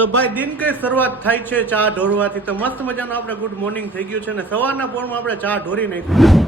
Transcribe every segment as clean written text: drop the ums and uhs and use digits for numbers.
તો ભાઈ દિન કઈ શરૂઆત થાય છે ચા ઢોરવાથી. તો મસ્ત મજાનું આપણે ગુડ મોર્નિંગ થઈ ગયું છે ને સવારના પોરમાં આપણે ચા ઢોરી નાખ્યું.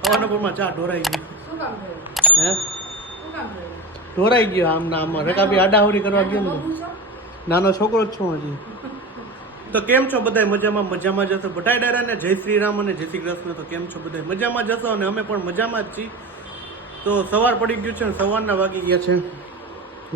સવારના પોરમાં ચા ઢોરાઈ ગયું. શું કામ થયું? હે શું કામ થયું? ઢોરાઈ ગયો આમના આમાં. રકાબી આડાહોરી કરવા ગયો ને. બબુ છો? નાનો છોકરો જ છું હજી. તો કેમ છો બધા? મજામાં મજામાં જશો બટાઈ ડાયરા ને જય શ્રી રામ અને જય શ્રી કૃષ્ણ. તો કેમ છો બધા? મજામાં જશો અને અમે પણ મજામાં જ છીએ. તો સવાર પડી ગયું છે ને સવારના વાગી ગયા છે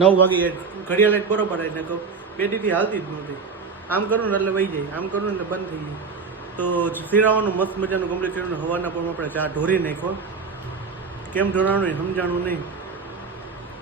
9 વાગી. ઘડિયાળ લાઈટ બરોબર આવી ને કહું પેઢીથી હાલતી જ નહોતી. આમ કરું ને એટલે વહી જાય, આમ કરું ને એટલે બંધ થઈ જાય. તો શિરાવાનું મસ્ત મજાનું કમ્પ્લીટ કર્યું ને હવાના પણ આપણે ચા ઢોરી નાખ્યો. કેમ ઢોરાવાનું સમજાણું નહીં.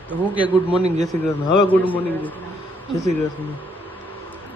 તો હું કે ગુડ મોર્નિંગ જય શ્રી કૃષ્ણ. હવે ગુડ મોર્નિંગ જય શ્રી કૃષ્ણ.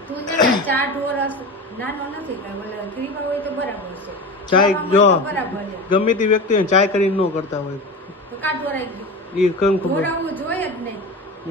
તું છે ચા ઢોરસ નાનો નથી કાંઈ, બોલે ક્રીપર હોય તો બરાબર છે. ચાય જો બરાબર છે. ગમે તે વ્યક્તિ ચાય કરીને ન કરતા હોય તો કા ઢોરાઈ ગયું? એ કમ ખબર ઢોરાવું જોઈએ જ નહીં.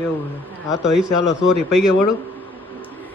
એવું છે. હા તો હશે. હાલો સોરી પૈગે વળું.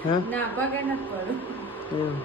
હે ના પગે નથી પડું. એવું.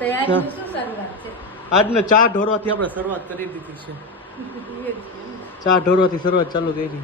તૈયારી શું શરૂઆત છે? આજને ચા ઢોરવાથી આપણે શરૂઆત કરી દીધી છે. એ જ છે. ચા ઢોરવાથી શરૂઆત ચાલુ કરી.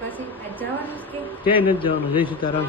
પછી આ જવાનું છે કે ક્યાંય નથી જવાનું. જય સીતારામ.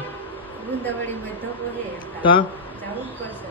ગુંદાવળીમાં ધોકો છે. કા જવું જ પડશે.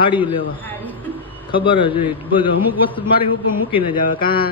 હાડિયું લેવા હારી. ખબર જ હોય. બધું અમુક વસ્તુ મારી ઉપર મૂકીને જ આવે. કા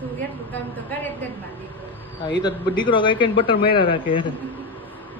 તું એટલું કામ તો કરે જ ને દીકરો. હા એ તો દીકરો કઈ કઈ બટર માર્યા રાખે.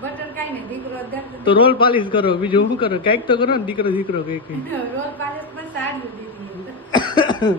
બટર કાંઈ નહીં, દીકરો દર્દ તો રોલ પાલિશ કરો, બીજું શું કરો? કઈક તો કરો ને દીકરો દીકરો કઈ કઈ. રોલ પાલિશ પણ સાડી દીધી.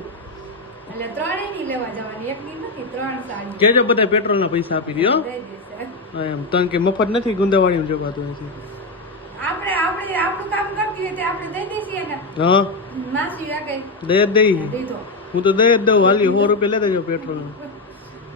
એટલે ત્રણેય ની લેવા જવાની, એકની નથી, 3 સાડી કેજો બધા પેટ્રોલ ના પૈસા આપી દો. દઈ દેશે. એમ તન કે મફત નથી ગુંદાવાડી જવાતું હોય છે. આપણે આપણે આપણું કામ કરતી હોય તે આપણે દઈ દઈશું ને. હા માસી રાખે દઈ જ દઈ. દીધો. હું તો દઈ જ દઉં. હાલી 100 રૂપિયા લેતા જાવ પેટ્રોલ.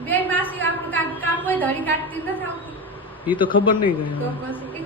બે માસી આપણું કામ કોઈ ધડી કાઢતી નથી આવતી. એ તો ખબર નહીં તો કઈ.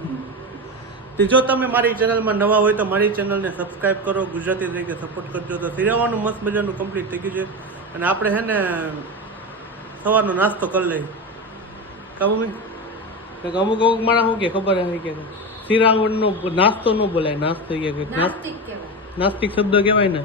પછી જો તમે મારી ચેનલમાં નવા હોય તો મારી ચેનલને સબસ્ક્રાઇબ કરો, ગુજરાતી તરીકે સપોર્ટ કરજો. તો સિરાવાનું મસ્ત મજાનું કમ્પ્લીટ થઈ ગયું છે અને આપણે હે ને સવારનો નાસ્તો કરી લઈએ. કા મમ્મી? અમુક અમુક માણસ શું કે ખબર હે કે સિરાવણનો નાસ્તો ન બોલાય. નાસ્તો કે નાસ્તિક કહેવાય. નાસ્તિક શબ્દ કહેવાય ને.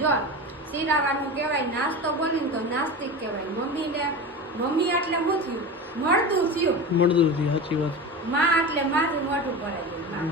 જો સિરાવાનું કહેવાય, નાસ્તો બોલીને તો નાસ્તિક કહેવાય. મમ્મી એટલે શું થયું? મળતું થયું. મળતું નથી. સાચી વાત. માં એટલે માથી મોઢું પડાય ગયું.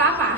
પાપા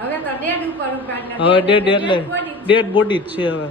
હવે તો ડેડ ઉપર ઉપાડ્યા. હવે ડેડ એટલે ડેડ બોડી જ છે. હવે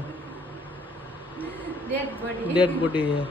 ડેડ બોડી. ડેડ બોડી છે.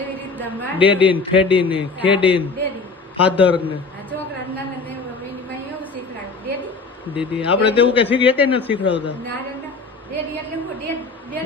એવી રીતના માં ડેડ ઇન ફેડ ઇન ખેડ ઇન ડેડી. ફાધર ને આ છોકરા નાના ને એની માં એવું શીખડાય. ડેડી દીદી આપણે તેવું કઈ શીખી કઈ નથી શીખડાવતા. ના રે ના. ડેડી એટલે શું?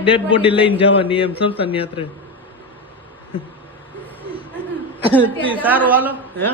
ડેડ બોડી લઈને જવાની એમ સમસાન યાત્રા. સારું હાલો. હે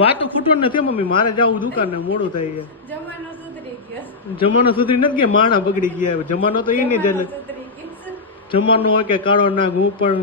વાતો ફૂટવાનું નથી મમ્મી. મારે જવું દુકાને, મોડું થઈ ગયા. જમાનો સુધરી ગયો. જમાનો સુધરી નથી ગયા, માણા બગડી ગયા. જમાનો તો એ નહીં જ. સુધરી ગયો. જમાનો હોય કે કાળો નાગ હું પણ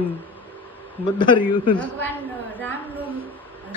મદારી. ભગવાન રામનું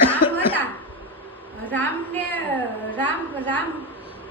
રામ હતા. રામને રામ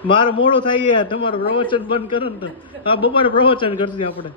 મારે મોડું થાય તમારું પ્રવચન બંધ કરો ને તો આ બપોરે પ્રવચન કરશે આપણે.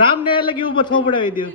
રામને એટલે કે ઉપર થોપડાવી દો.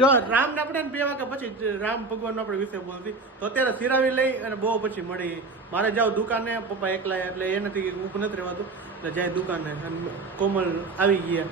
જો રામને આપણે 2 વાગ્યા પછી રામ ભગવાનનો આપણે વિષય બોલતી તો અત્યારે સિરાવી લઈ અને બહુ પછી મળી. મારે જાવ દુકાને, પપ્પા એકલા એટલે એનાથી ઊભું નથી રહેવાતું એટલે જાય દુકાને. અને કોમલ આવી ગયા.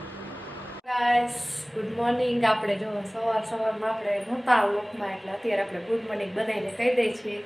Guys good morning. આપણે જો સવારમાં આપણે નહોતા લોકમાં એટલે અત્યારે આપણે ગુડ મોર્નિંગ બધાને કહી દઈએ છીએ.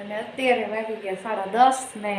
અને અત્યારે વાગી ગયા 10:30 ને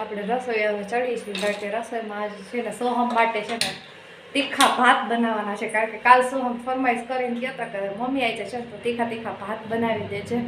આપણે રસોઈ હવે ચડીશું. કારણ કે રસોઈમાં આજ છે ને સોહમ માટે છે ને તીખા ભાત બનાવવાના છે. કારણ કે કાલ સોહમ ફરમાઈશ કરીને કહેતા કે મમ્મી આવી છે તો તીખા ભાત બનાવી દે છે.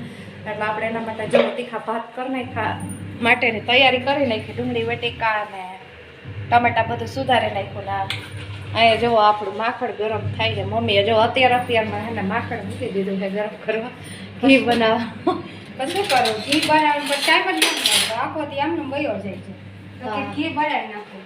એટલે આપણે એના માટે જો તીખા ભાત કરી નાખ્યા માટેની તૈયારી કરી નાખી. ડુંગળી બટેકા અને ટમેટા બધું સુધારી નાખ્યું. ને અહીંયા જો આપણું માખણ ગરમ થાય છે. મમ્મીએ જો અત્યારમાં એને માખણ મૂકી દીધું છે ગરમ કરવા ઘી બનાવવા. પછી શું કરું? ઘી બનાવવાનું પણ ટાઈમ જ નથી મળતો. આખો દી આમનો વયો જાય છે. તો કે ઘી બનાવી નાખું.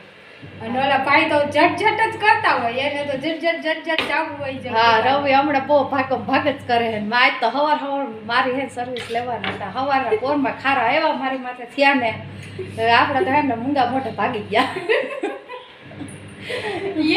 અને ઓલા ભાઈ તો ઝટ જ કરતા હોય. એને તો ઝટ ચાવું હોય છે. હા રવિ હમણાં બહુ ભાગ જ કરે છે. આજ તો હવાર મારી હે સર્વિસ લેવાના હતા. હવારના પોરમાં ખારા એવા મારી માથે થયા ને આપણે તો એમને મૂંગા મોઢે ભાગી ગયા.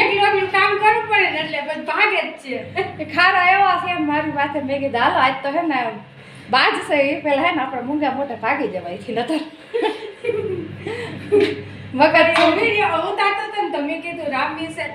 એકલું કામ કરવું પડે ને એટલે બસ ભાગે જ છે. ખારા એવા છે મારી માથે. મેં કીધું હાલો આજ તો હે ને બાજ છે એ પેલા હે ને આપણે મૂંગા મોઢે ભાગી જવાય થી નતર મગજ વિડીયો ઉતારતો હતો ને તો મેં કીધું રામ વિશે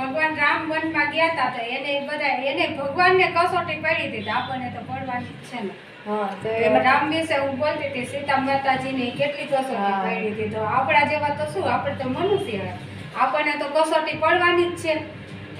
ભગવાન રામ વનમાં ગયા હતા તો એને ભગવાનને કસોટી પડી હતી તો આપણને તો પડવાની જ છે ને. હા તો તો રામ વિશે હું બોલતી હતી સીતા માતાજીની કેટલી કસોટી પડી હતી તો આપણા જેવા તો શું આપણે તો મનુષ્ય આપણને તો કસોટી પડવાની જ છે.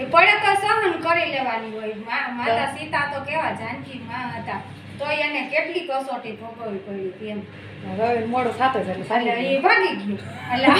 એ પડે તો સહન કરી લેવાની હોય. માતા સીતા તો કેવા જાનકી માં હતા તો એને કેટલી કસોટી ભોગવવી પડી હતી એમ. હવે મોડું થતું છે એટલે એટલે એ ભાગી ગયું એટલે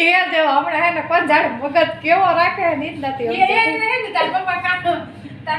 એ દેવો હમણાં હે ને કોણ જાણે મગજ કેવો રાખે ને ઈ જ નથી તાર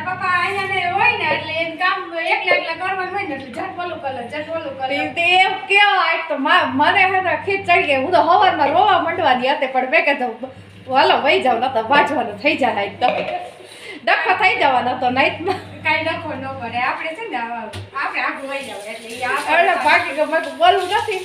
પપ્પા અહીંયા ને હોય ને એટલે એનું કામ એકલા કરવાનું હોય ને એટલે ઝટ બોલું કરે તે એમ કેવો આજ તો મને હે ને ખીચ ચડી ગઈ. હું તો હવારમાં રોવા માંડવાની હતી પણ મેં કીધું હાલો વહી જાવ ન તો વાંચવાનું થઈ જાય આજ તો ડખો થઈ જવાનો તો નાઈટમાં કાઈ ડખો ન પડે આપણે છે ને આપણે આગળ વહી જાવ એટલે ઈ એટલે બાકી કે મેં બોલવું નથી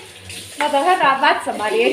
ન તો હે ને આ વાત સમારી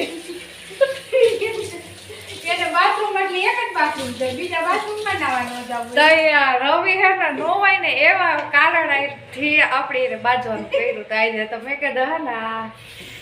એને બાથરૂમ એટલે એક જ બાથરૂમ છે બીજા બાથરૂમમાં નાવાનું જવું તો યાર રવિ હે ને નો હોય ને એવા કારણથી આપણે બાજવાનું કર્યું તો આજે તો મેં કીધું હે ને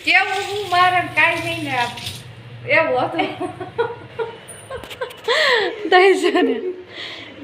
કેવું હું મારે કાંઈ નહીં ને એવું હતું દઈ છે ને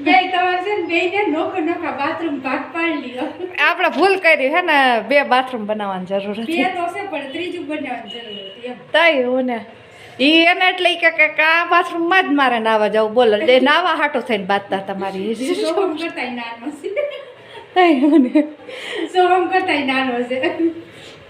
બે તમારે છે ને બેયને નોખા બાથરૂમ ભાગ પાડી લ્યો. આપણે ભૂલ કરી હે ને 2 બાથરૂમ બનાવવાની જરૂર બે હતી તો છે પણ ત્રીજું બનાવવાની જરૂર હતી એમ. તઈ હું ને ઈ એને એટલે કે આ બાથરૂમમાં જ મારે નાવા જવું બોલો એટલે નાવા હાટો થઈને બાંધતા તમારી સોહમ કરતાય નાનો છે તઈ હું ને સોહમ કરતાય નાનો છે.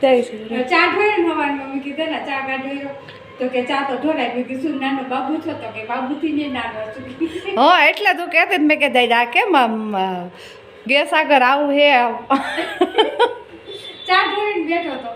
તઈ છે ચા ઢોળ્યો ને હવારમાં મેં કીધું ને ચા કાઢ્યો તો કે ચા તો ઢોળાય મેં કીધું નાનો બાબુ છો તો કે બાબુથી ને નાનો છું. હા એટલે તું કહેતી જ મેં કે દઈ આ કેમ આમ ગેસ આગળ આવું હે ચા ઢોળીને બેઠો તો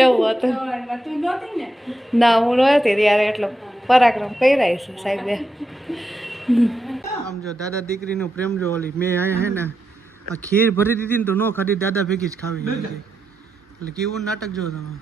એવું હતું સવારમાં તું નહોતી ને ના હું નહોતી ત્યારે એટલો પરાક્રમ કર્યા છે સાહેબે. આમ જો દાદા દીકરીનો પ્રેમ જો ઓલી મેં અહીંયા હે ને આ ખીર ભરી દીધી ને તો ન ખાધી દાદા ભેગી જ ખાવી હોય છે. એટલે કેવું નાટક જો તમે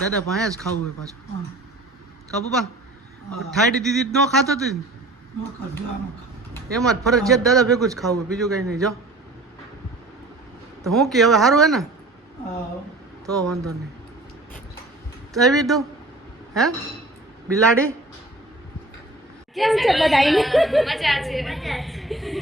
દાદા ભાયા જ ખાવું હોય પાછું કા પપ્પા થાળી દીધી ન ખાતો તો એમાં જ ફરજિયાત દાદા ભેગું જ ખાવું હોય બીજું કઈ નહીં જો તો હું કે હવે સારું હે ને તો વાંધો નહીં તો આવી દઉં હે બિલાડી કેમ છે બધાયને મજા છે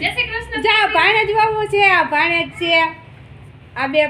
જય શ્રી કૃષ્ણ. જા ભાણેજ બાબુ છે આ ભાણેજ છે આ બે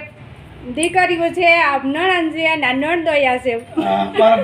દીકરીઓ છે આ નણંદ છે અને આ નણદોયા છે.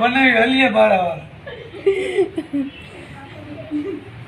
બનાવી હલીએ બાળાવાળા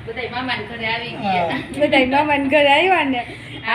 બધાય મામાના ઘરે આવી ગયા બધાય મામાના ઘરે આવ્યા ને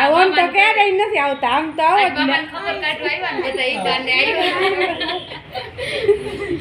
આમ તો ક્યારેય નથી આવતા આમ તો આવો જ ને ખબર કાઢવા આવ્યા ને એટલે ઈ ગાને આવ્યા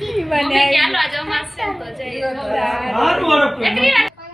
ઈ મને ચાલો આજ અમાસ છે તો જઈ સારું વાળો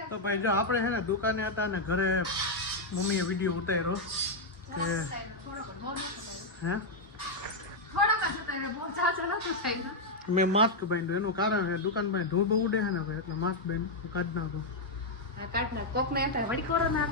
તો ભાઈ જો આપણે છે ને દુકાને હતા ને ઘરે મમ્મીએ વિડીયો ઉતાર્યો કે હે મેં માસ્ક બાંધ્યું એનું કારણ છે દુકાન પાસે ધૂળ બહુ ઉડે છે ને ભાઈ એટલે માસ્ક બાંધ્યું કાઢ નાખો. Corona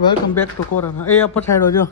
welcome back to corona એ પછાડ્યો જો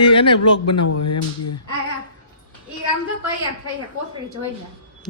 એ એને બ્લોગ બનાવવો હોય એમ કે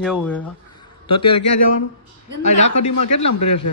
એવું છે તો અત્યારે ક્યાં જવાનું આ આખો દીમાં કેટલામ ડ્રેસ છે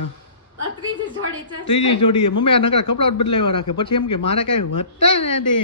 ત્રીજી જોડી મમ્મી આ નકરા કપડા બદલાવ્યા રાખે પછી એમ કે મારે કઈ વધતા ને દે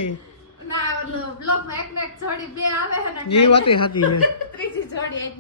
એ વાત સાચી છે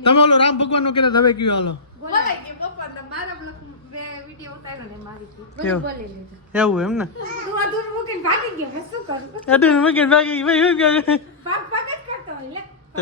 તમે ઓલો રામ ભગવાન નું કહેતા હવે કયું હાલો એવું એમ ને તું અધૂર મૂકીને ભાગી ગયો હવે શું કરું અડું મૂકીને ભાગી ભાઈ શું કરે પાક પાક જ કરતો હોય લે તો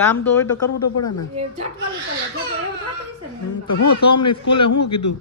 કામ તો હોય તો કરવું તો પડે ને એ ઝટવાનું પડે જો એવું થતું હશે ને તો હું સોમની સ્કૂલે શું કીધું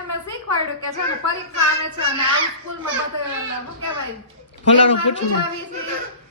એમને શીખવાડ્યું કે છે ને પરીક્ષા આવે છે અને આ સ્કૂલમાં બધું શું કહેવાય ફલાણું પૂછું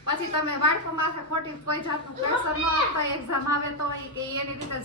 પછી તમે બાળકો માથે ખોટી કોઈ જાતનું પ્રેશર ન આપતા એક્ઝામ આવે તો કે એની રીતે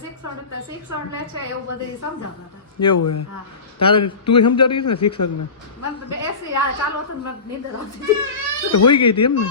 શિક્ષણ લે છે એવું બધું સમજાવતા હતા. એવું હે હા તારે તું સમજાવી ને શિક્ષક ને મને એસી આ ચાલુ હતું ને મને નીંદર આવતી હતી તો હોઈ ગઈ હતી એમ ને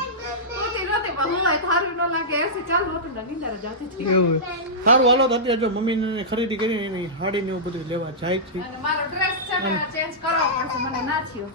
પૂરતી નહોતી પણ હું હોય થારું ન લાગે એસી ચાલુ હતું ને નીંદર જ આવતી હતી. એવું હે સારું હાલો તો અત્યારે જો મમ્મીને ખરીદી કરી એની હાડી ને એવું બધું લેવા જાય છે અને મારો ડ્રેસ છે ને ચેન્જ કરવો પડશે મને ના થયો.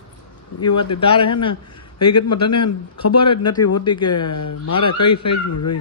એ વાત તારે હે ને હકીકતમાં તને ખબર જ નથી હોતી કે મારે કઈ સાઈઝ નું જોઈએ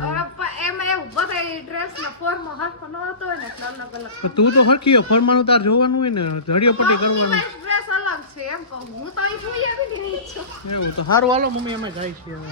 એમાં એવું બધા ડ્રેસ ના ફોર્મ હરખો ન હતો ને એટલે અલગ અલગ તો તું તો હરખી ફરમાનું તાર જોવાનું હોય ને ઘડીઓ પટ્ટી કરવાનું ડ્રેસ અલગ છે એમ કહું હું તો અહીં જોઈ આવી નહીં છું. એવું તો સારું હાલો મમ્મી અમે જાય છે હવે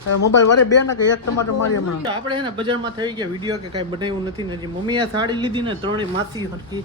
મોબાઈલ વારે બે ને કે એક ટમાટર મારી હમણાં આપણે છે ને બજારમાં થઈ ગયા વિડીયો કે કાંઈ બનાવ્યું નથી ને હજી મમ્મીએ સાડી લીધી ને ત્રણેય માસી હરકી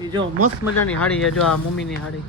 એ જો મસ્ત મજાની હાડી છે જો આ મમ્મીની હાડી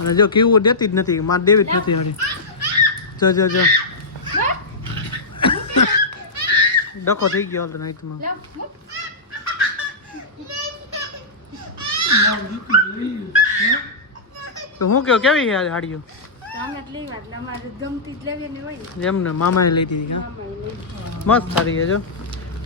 અને જો કેવું દેતી જ નથી મારે દેવી જ નથી હાડી જો જો જો ડખો થઈ ગયો હતો નાઈટમાં તો હું કેવું કેવી છે આ હાડીઓ અમે જ લેવા એટલે અમારે ગમતી જ લેવી ને હોય એમને મામાએ લઈ દીધી હા મસ્ત સારી છે જો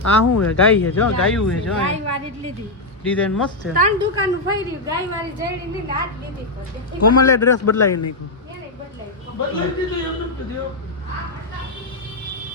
આ શું છે ગાય છે જો ગાયું છે જો ગાય વાળી જ લીધી ડિઝાઇન મસ્ત છે ત્રણ દુકાન ફરી ગાય વાળી જડી ને આજ લીધી પડે કોમલે ડ્રેસ બદલાવી નાખ્યું એને બદલાઈ બદલાઈ દીધું એમ જ કીધું.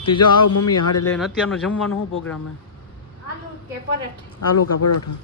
તીજો આવ મમ્મી હાડે લઈને અત્યારનો જમવાનો શું પ્રોગ્રામ છે આલુ કે પરોઠા આલુ કા પરોઠા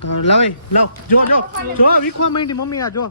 તો લાવે લાવ જો જો જો વીખવા માંડી મમ્મી આ જો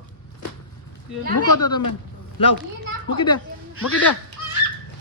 મૂકો તો તમે લાવ મૂકી દે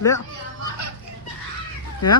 લે હે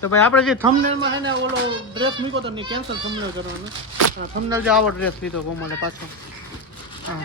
તો ભાઈ આપણે જે થંબનેલમાં છે ને ઓલો ડ્રેસ મૂક્યો તો નહીં કેન્સલ થંબનેલ કરવાનો થંબનેલ જે આવો ડ્રેસ લીધો કોમલે પાછો હા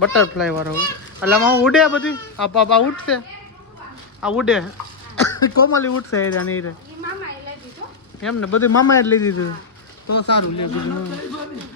બટરફ્લાય વાળો એટલે આમાં ઉડે બધી આ પાપા ઉડશે આ ઉડે કોમલી ઉડશે એ નહીં રે ઈ મામાએ લઈ દીધો એમ ને બધું મામાએ જ લઈ દીધું તો સારું લે બધું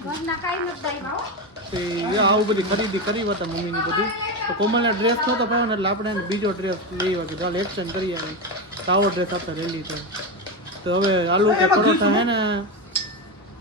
ઘરના કાંઈ નથી દાઈ બાવો તે આવું બધી ખરીદી કરી હતા મમ્મીની બધી તો કોમલને ડ્રેસ નહોતો પાડ્યો ને એટલે આપણે એને બીજો ડ્રેસ લઈ આવ્યા કે ચાલ એક્સચેન્જ કરી આવી તો આવો ડ્રેસ આપણે લઈ લીધો તો હવે આલુ કે પરોઠા હે ને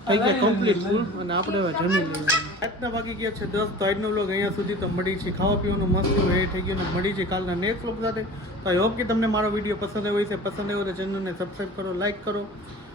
થઈ ગયા કમ્પ્લીટ ફૂલ અને આપણે હવે જમી લઈએ આજના બાકી ગયા છે 10 તો આજનો વ્લોગ અહીંયા સુધી તો મળી છે ખાવા પીવાનું મસ્ત એ થઈ ગયું ને મળી છે કાલના નેક્સ્ટ વ્લોગ સાથે તો આઈ હોપ કે તમને મારો વિડીયો પસંદ આવ્યો છે પસંદ આવ્યો તો ચેનલને સબસ્ક્રાઈબ કરો લાઈક કરો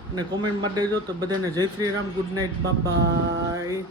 અને કોમેન્ટ માં દેજો તો બધાને જય Shri Ram good night bye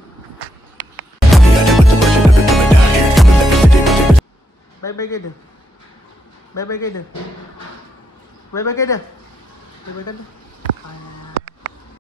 bye bye કહી દે બાય બાય કહી દે બાય બાય કહી દે બાય બાય કહી દે